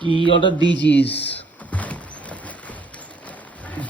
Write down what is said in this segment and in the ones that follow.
কি অর্ডার দিয়েছিস?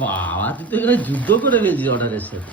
বাবা তুই তো এখানে যুদ্ধ করে ফেলছিস অর্ডারের সাথে।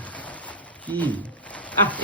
কি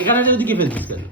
এখানে ওদিকে ফেলছিস কেন?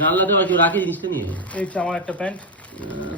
জানলাতে কেউ রাখে জিনিসটা নিয়ে। এই যে আমার একটা প্যান্ট।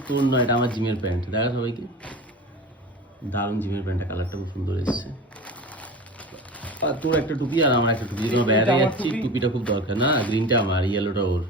তোর নয়, এটা আমার জিমের প্যান্ট। দেখা সবাইকে, দারুণ জিমের প্যান্টটা, কালারটা খুব সুন্দর এসছে। আর তোর একটা টুপি আর আমার একটা টুপি। তোমার বেড়াতে যাচ্ছি, টুপিটা খুব দরকার না? গ্রিনটা আমার, ইয়েলোটা ওর।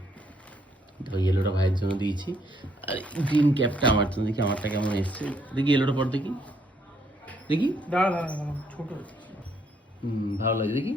ইয়েলোটা ভাইয়ের জন্য দিয়েছি, আর গ্রিন ক্যাপটা আমার জন্য। দেখি আমারটা কেমন এসছে, দেখি ইয়েলোটা পর দেখি, দেখি ছোট। ভালো লাগে দেখি।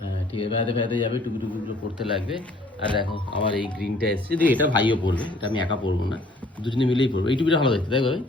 হ্যাঁ ঠিক আছে, বেড়াতে বেড়াতে যাবে, টুপি টুপিগুলো পরতে লাগবে। আর দেখো আমার এই গ্রিনটা এসছে, দেখি এটা ভাইও পরবে, এটা আমি একা পরবো না, দুজনে মিলেই পরবো। এই টুপিটা ভালো দেখতে, তাই ভাই?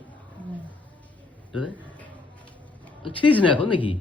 ছিস না এখন নাকি?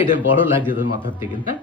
এটা বড় লাগছে তোর মাথার থেকে না,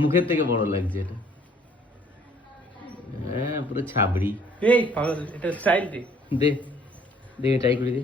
মুখের থেকে বড় লাগছে এটা। হ্যাঁ পুরো ছাবড়ি। এই এটা style they they, they try করে দে।